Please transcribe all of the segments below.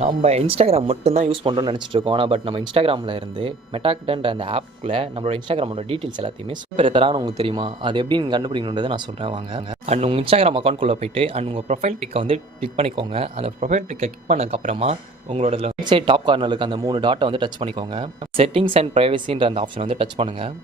நம்ம இன்ஸ்டாகிராம் மட்டும் தான் யூஸ் பண்ணுறோம்னு நினச்சிட்டு இருக்கோம். ஆனால் நம்ம இன்ஸ்டாகிராமில் இருந்து மெட்டாகிட்டன்ற அந்த ஆப்ல நம்மளோட இன்ஸ்டாகிராமோட டீட்டெயில்ஸ் எல்லாத்தையுமே சூப்பர் தரான்னு உங்களுக்கு தெரியுமா? அது எப்படி நீங்கள் கண்டுபிடிக்கணுன்றதை நான் சொல்கிறேன் வாங்க. அண்ட் உங்கள் இன்ஸ்டாகிராம் அக்கௌண்ட்குள்ளே போயிட்டு அண்ட் உங்கள் ப்ரொஃபைல் பிக்கை வந்து கிளிக் பண்ணிக்கோங்க. அந்த ப்ரொஃபைல் பிக்கை கிளிக் பண்ணதுக்கப்புறமா உங்களோட ரைட் சைட் டாப் கார்னருக்கு அந்த 3 டாட்டை வந்து டச் பண்ணிக்கோங்க. செட்டிங்ஸ் அண்ட் ப்ரைவசின்ற அந்த ஆப்ஷன் வந்து டச் பண்ணுங்கள்.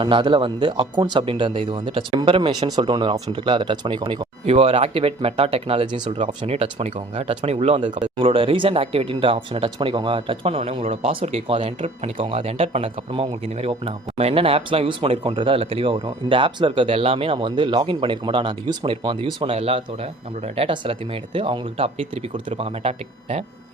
அண்ட் அதில் வந்து அக்கௌண்ட்ஸ் அப்படின்ற அந்த இது வந்து டச் இன்ஃபர்மேஷன் சொல்லிட்டு ஒரு ஆப்ஷன் இருக்குல்ல, அதை டச் பண்ணிக்கோங்க. யுவர் ஆக்டிவேட் மெட்டா டெக்னாலஜின்னு சொல்கிற ஆப்ஷனையும் டச் பண்ணிக்கோங்க. டச் பண்ணி உள்ளே வந்ததுக்கு உங்களோட ரீசெண்ட் ஆக்டிவிட்டின்ற ஆப்ஷனை டச் பண்ணிக்கோங்க. டச் பண்ண உடனே உங்களோட பாஸ்வேர்ட் கேட்கும், அதை என்டர் பண்ணிக்கோங்க. அதை என்டர் பண்ணதுக்கப்புறமா உங்களுக்கு இந்த மாதிரி ஓப்பன் ஆகும். நம்ம என்னென்ன ஆப்ஸ்லாம் யூஸ் பண்ணியிருக்கோன்றது அதில் தெளிவாக வரும். இந்த ஆப்ஸில் இருக்கிறது எல்லாமே நம்ம வந்து லாகின் பண்ணியிருக்க மாட்டோம், ஆனால் அதை யூஸ் பண்ணியிருப்போம். அந்த யூஸ் பண்ண எல்லாத்தோட நம்மளோட டேட்டாஸ் எல்லாத்தையுமே எடுத்து அவங்கள்ட்ட அப்படியே திருப்பி கொடுத்துருப்பாங்க மெட்டா டெக்கிட்ட.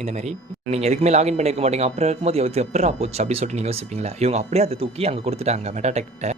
இந்தமாரி நீங்கள் எதுக்குமே லாகின் பண்ணியிருக்க மாட்டீங்க. அப்புறம் இருக்கும்போது எப்படா போச்சு அப்படி சொல்லிட்டு நீங்கள் யோசிப்பீங்களா? இவங்க அப்படியே அதை தூக்கி அங்கே கொடுத்துட்டாங்க மெட்டா டெக்கிட்ட.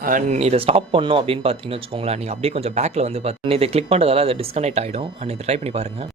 அண்ட் இதை ஸ்டாப் பண்ணணும் அப்படின்னு பார்த்தீங்கன்னு வச்சுக்கோங்களேன், நீங்கள் அப்படியே கொஞ்சம் பேக்கில் வந்து இதை கிளிக் பண்ணுறதால அதை டிஸ்கனெக்ட் ஆகிடும். அண்ட் இதை ட்ரை பண்ணி பாருங்கள்.